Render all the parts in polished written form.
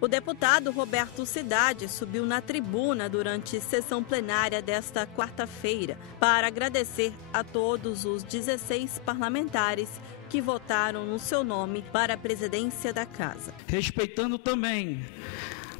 O deputado Roberto Cidade subiu na tribuna durante sessão plenária desta quarta-feira para agradecer a todos os 16 parlamentares que votaram no seu nome para a presidência da Casa. Respeitando também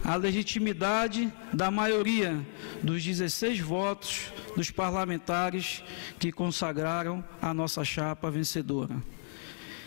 a legitimidade da maioria dos 16 votos dos parlamentares que consagraram a nossa chapa vencedora.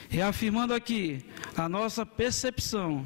Reafirmando aqui a nossa percepção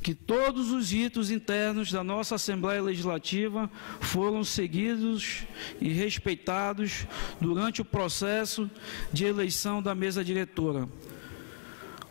que todos os ritos internos da nossa Assembleia Legislativa foram seguidos e respeitados durante o processo de eleição da mesa diretora,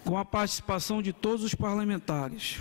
com a participação de todos os parlamentares.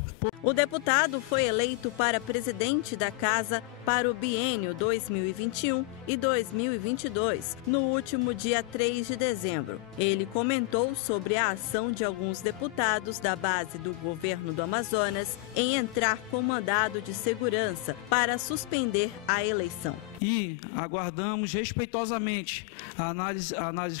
O deputado foi eleito para presidente da Casa para o biênio 2021 e 2022, no último dia 3 de dezembro. Ele comentou sobre a ação de alguns deputados da base do governo do Amazonas em entrar com mandado de segurança para suspender a eleição. E aguardamos respeitosamente a análise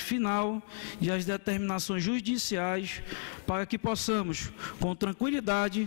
final e as determinações judiciais para que possamos, com tranquilidade,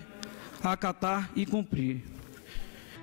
acatar e cumprir.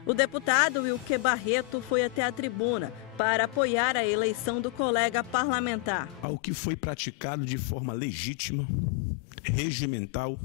O deputado Wilker Barreto foi até a tribuna para apoiar a eleição do colega parlamentar. Ao que foi praticado de forma legítima, regimental,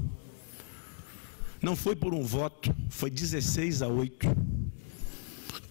não foi por um voto, foi 16-8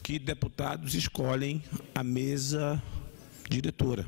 que deputados escolhem a mesa diretora.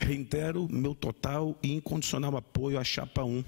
Reitero meu total e incondicional apoio à chapa 1,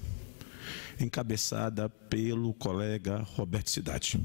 encabeçada pelo colega Roberto Cidade.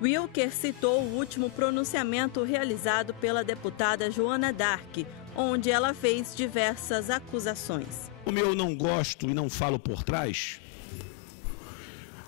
Wilker citou o último pronunciamento realizado pela deputada Joana Dark, onde ela fez diversas acusações. Como eu não gosto e não falo por trás,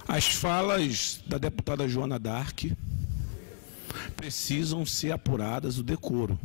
as falas da deputada Joana Dark precisam ser apuradas o decoro.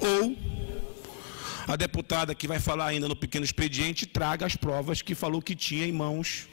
Ou a deputada que vai falar ainda no pequeno expediente traga as provas que falou que tinha em mãos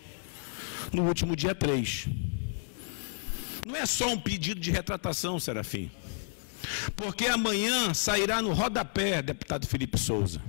no último dia 3. Não é só um pedido de retratação, Serafim, porque amanhã sairá no rodapé, deputado Felipe Souza.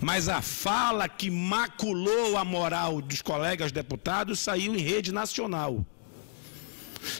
Mas a fala que maculou a moral dos colegas deputados saiu em rede nacional.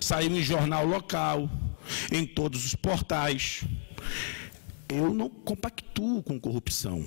Saiu em jornal local, em todos os portais. Eu não compactuo com corrupção.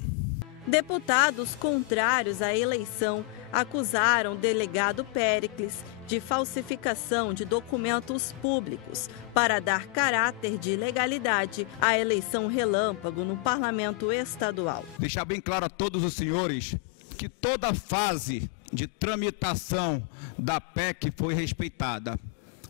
Deputados contrários à eleição acusaram o delegado Péricles de falsificação de documentos públicos para dar caráter de legalidade à eleição relâmpago no Parlamento Estadual. Deixar bem claro a todos os senhores que toda a fase de tramitação da PEC foi respeitada.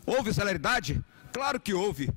Houve celeridade? Claro que houve.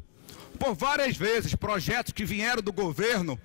Por várias vezes, projetos que vieram do governo,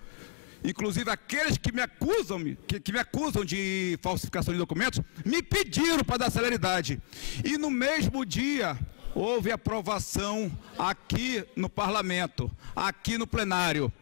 inclusive aqueles que me acusam de falsificação de documentos, me pediram para dar celeridade. E no mesmo dia, houve aprovação aqui no Parlamento, aqui no plenário,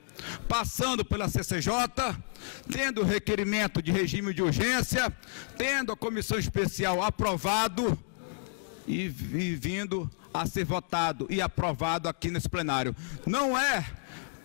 passando pela CCJ, tendo o requerimento de regime de urgência, tendo a comissão especial aprovado e vindo a ser votado e aprovado aqui nesse plenário. Não é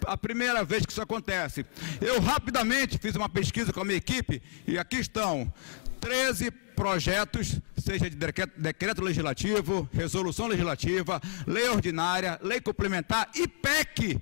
a primeira vez que isso acontece. Eu rapidamente fiz uma pesquisa com a minha equipe e aqui estão 13 projetos, seja de decreto legislativo, resolução legislativa, lei ordinária, lei complementar e PEC,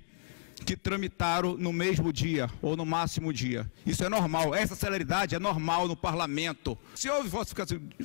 que tramitaram no mesmo dia ou no máximo dia. Isso é normal, essa celeridade é normal no parlamento. Se houve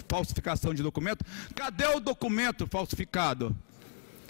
falsificação de documento, cadê o documento falsificado?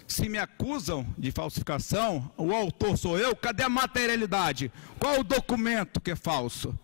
Se me acusam de falsificação, o autor sou eu, cadê a materialidade? Qual o documento que é falso?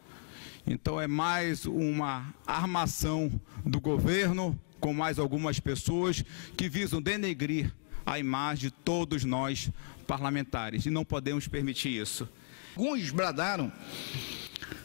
Então é mais uma armação do governo, com mais algumas pessoas que visam denegrir a imagem de todos nós parlamentares, e não podemos permitir isso. Alguns bradaram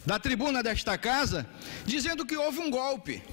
da tribuna desta casa dizendo que houve um golpe.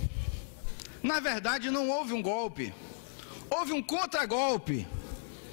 Na verdade, não houve um golpe. Houve um contragolpe.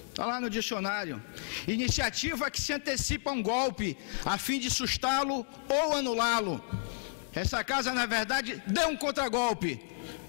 Está lá no dicionário. Iniciativa que se antecipa a um golpe a fim de sustá-lo ou anulá-lo. Essa casa, na verdade, deu um contragolpe.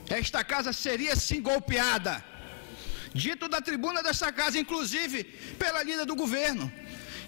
Esta casa seria sim golpeada. Dito da tribuna dessa casa, inclusive pela líder do governo,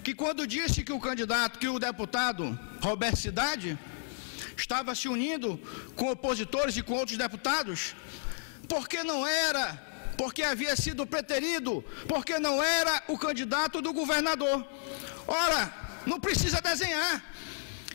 que quando disse que o deputado Roberto Cidade estava se unindo com opositores e com outros deputados, porque não era, porque havia sido preterido, porque não era o candidato do governador. Ora, não precisa desenhar.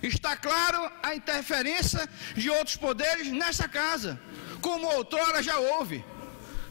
Está claro a interferência de outros poderes nessa casa, como outrora já houve.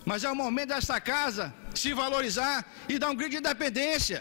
Mas é o momento dessa casa se valorizar e dar um grito de independência.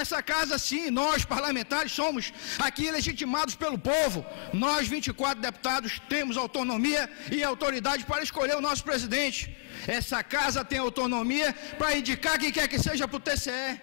Essa casa, sim, nós parlamentares somos aqui legitimados pelo povo. Nós, 24 deputados, temos autonomia e autoridade para escolher o nosso presidente. Essa casa tem autonomia para indicar quem quer que seja para o TCE.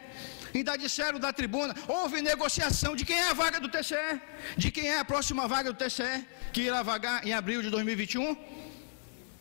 Ainda disseram da tribuna, houve negociação de quem é a vaga do TCE, de quem é a próxima vaga do TCE, que irá vagar em abril de 2021,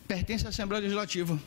pertence à Assembleia Legislativa.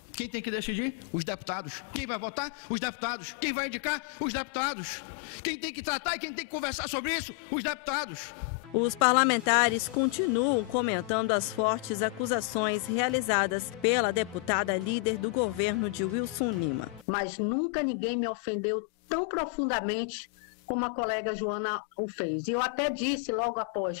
Quem tem que decidir? Os deputados. Quem vai votar? Os deputados. Quem vai indicar? Os deputados. Quem tem que tratar e quem tem que conversar sobre isso? Os deputados. Os parlamentares continuam comentando as fortes acusações realizadas pela deputada líder do governo de Wilson Lima. Mas nunca ninguém me ofendeu tão profundamente como a colega Joana o fez. E eu até disse logo após,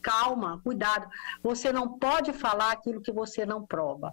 calma, cuidado, você não pode falar aquilo que você não prova.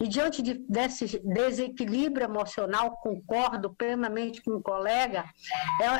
E diante desse desequilíbrio emocional, concordo plenamente com o colega,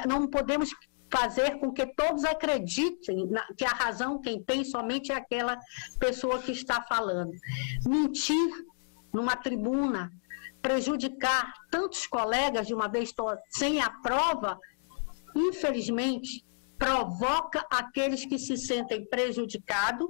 não podemos fazer com que todos acreditem que a razão quem tem somente é aquela pessoa que está falando. Mentir numa tribuna, prejudicar tantos colegas de uma vez sem a prova, infelizmente, provoca aqueles que se sentem prejudicados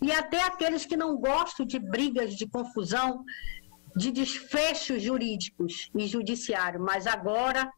e até aqueles que não gostam de brigas, de confusão, de desfechos jurídicos e judiciários. Mas agora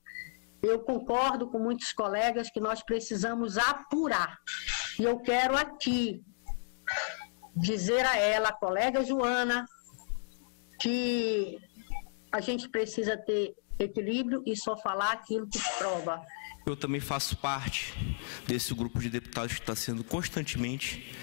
eu concordo com muitos colegas que nós precisamos apurar. E eu quero aqui dizer a ela, a colega Joana, que a gente precisa ter equilíbrio e só falar aquilo que prova. Eu também faço parte desse grupo de deputados que está sendo constantemente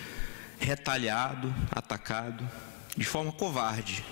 retalhado, atacado, de forma covarde.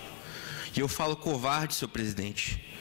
E eu falo covarde, senhor presidente,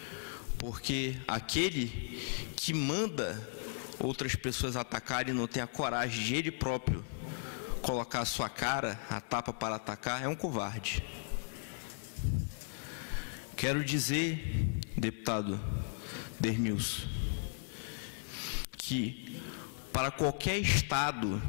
porque aquele que manda outras pessoas atacarem e não tem a coragem de ele próprio colocar a sua cara, a tapa para atacar, é um covarde. Quero dizer, deputado Dermilson, que para qualquer Estado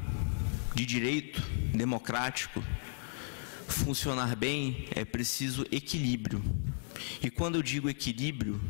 de direito democrático funcionar bem é preciso equilíbrio. E quando eu digo equilíbrio,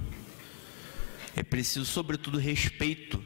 é preciso, sobretudo, respeito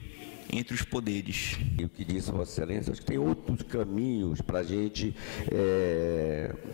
entre os poderes. E o que disse Vossa Excelência, acho que tem outros caminhos para a gente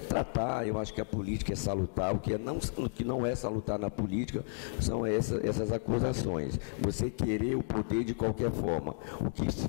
tratar. Eu acho que a política é salutar, o que não é salutar na política são essas acusações. Você querer o poder de qualquer forma.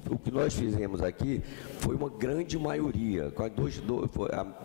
O que nós fizemos aqui foi uma grande maioria,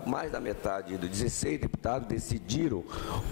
mais da metade dos 16 deputados decidiram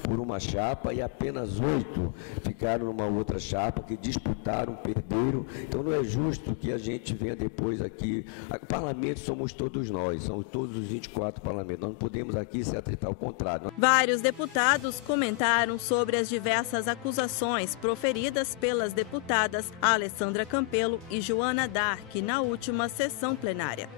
por uma chapa e apenas 8 ficaram numa outra chapa que disputaram, perderam. Então não é justo que a gente venha depois aqui. O parlamento somos todos nós, são todos os 24 parlamentos. Nós não podemos aqui se atritar ao contrário. Vários deputados comentaram sobre as diversas acusações proferidas pelas deputadas Alessandra Campelo e Joana Dark na última sessão plenária.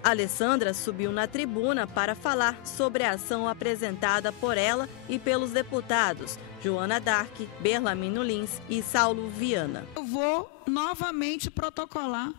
Alessandra subiu na tribuna para falar sobre a ação apresentada por ela e pelos deputados Joana Dark, Berlamino Lins e Saulo Viana. Eu vou novamente protocolar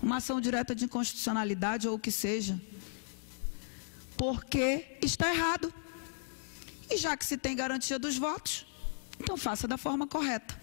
uma ação direta de inconstitucionalidade ou o que seja, porque está errado. E já que se tem garantia dos votos, então faça da forma correta.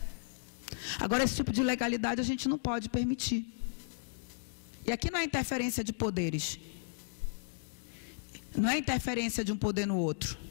Agora, esse tipo de ilegalidade a gente não pode permitir. E aqui não é interferência de poderes. Não é interferência de um poder no outro.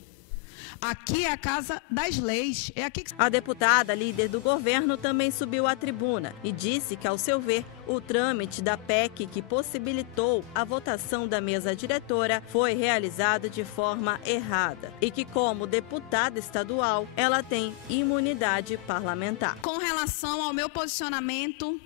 Aqui é a casa das leis. É aqui que... A deputada líder do governo também subiu à tribuna e disse que, ao seu ver, o trâmite da PEC que possibilitou a votação da mesa diretora foi realizado de forma errada e que, como deputada estadual, ela tem imunidade parlamentar. Com relação ao meu posicionamento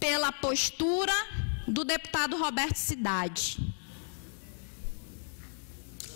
pela postura do deputado Roberto Cidade,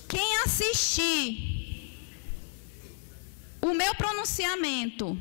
quem assistir o meu pronunciamento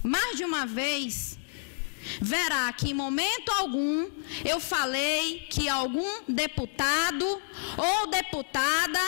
mais de uma vez verá que em momento algum eu falei que algum deputado ou deputada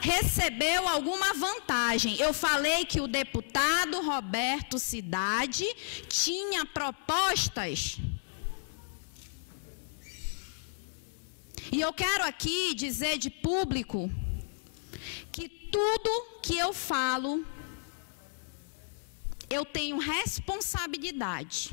recebeu alguma vantagem. Eu falei que o deputado Roberto Cidade tinha propostas. E eu quero aqui dizer de público que tudo que eu falo, eu tenho responsabilidade.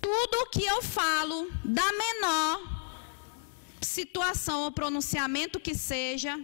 Tudo que eu falo, da menor situação ou pronunciamento que seja,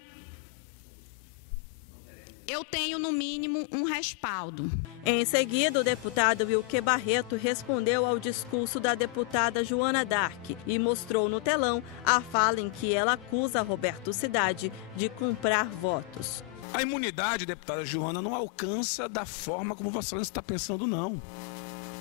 eu tenho no mínimo um respaldo. Em seguida, o deputado Wilker Barreto respondeu ao discurso da deputada Joana Dark e mostrou no telão a fala em que ela acusa Roberto Cidade de comprar votos. A imunidade, deputada Joana, não alcança da forma como Vossa Excelência está pensando, não.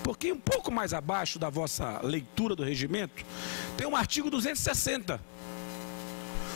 Porque um pouco mais abaixo da vossa leitura do regimento, tem um artigo 260.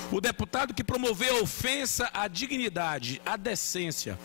O deputado que promoveu a ofensa à dignidade, à decência,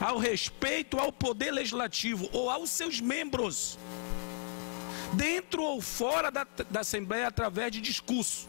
ao respeito ao poder legislativo ou aos seus membros, dentro ou fora da Assembleia, através de discurso,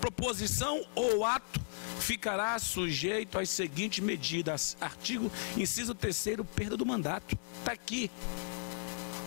proposição ou ato, ficará sujeito às seguintes medidas. Artigo, inciso 3º, perda do mandato. Está aqui.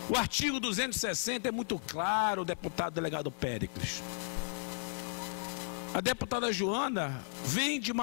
O artigo 260 é muito claro, deputado delegado Péricles. A deputada Joana vem de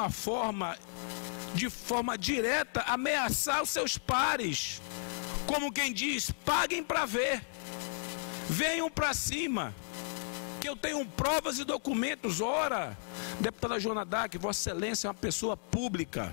forma direta, ameaçar os seus pares. Como quem diz, paguem para ver. Venham para cima. Que eu tenho provas e documentos. Ora, deputada Joana Dark, Vossa Excelência é uma pessoa pública.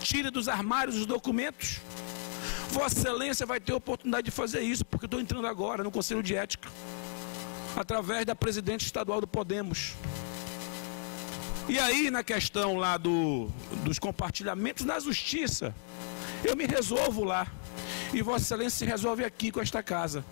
Tire dos armários os documentos. Vossa Excelência vai ter a oportunidade de fazer isso, porque eu estou entrando agora no Conselho de Ética, através da presidente estadual do Podemos. E aí, na questão lá dos compartilhamentos, na justiça, eu me resolvo lá. E Vossa Excelência se resolve aqui com esta casa.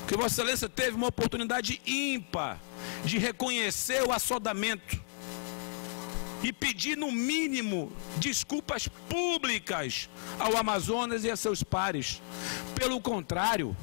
Porque Vossa Excelência teve uma oportunidade ímpar de reconhecer o assodamento e pedir, no mínimo, desculpas públicas ao Amazonas e a seus pares. Pelo contrário,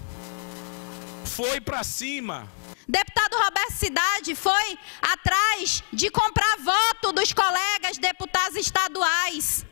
foi para cima. Deputado Roberto Cidade foi atrás de comprar voto dos colegas deputados estaduais.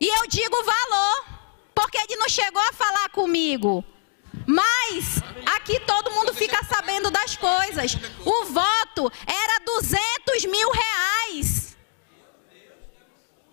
E eu digo o valor, porque ele não chegou a falar comigo. Mas aqui todo mundo fica sabendo das coisas. O voto era 200 mil reais.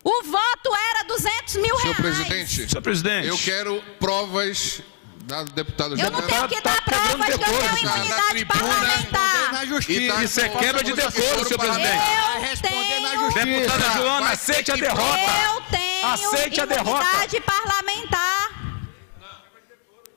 O voto era 200 mil reais. Senhor presidente, eu quero provas da deputada Joana. Eu não tenho que dar provas, que eu tenho imunidade parlamentar. Isso é quebra de decoro, senhor presidente. Deputada Joana, aceite a derrota. Eu tenho imunidade parlamentar.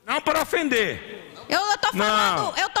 Não para ofender. Eu tô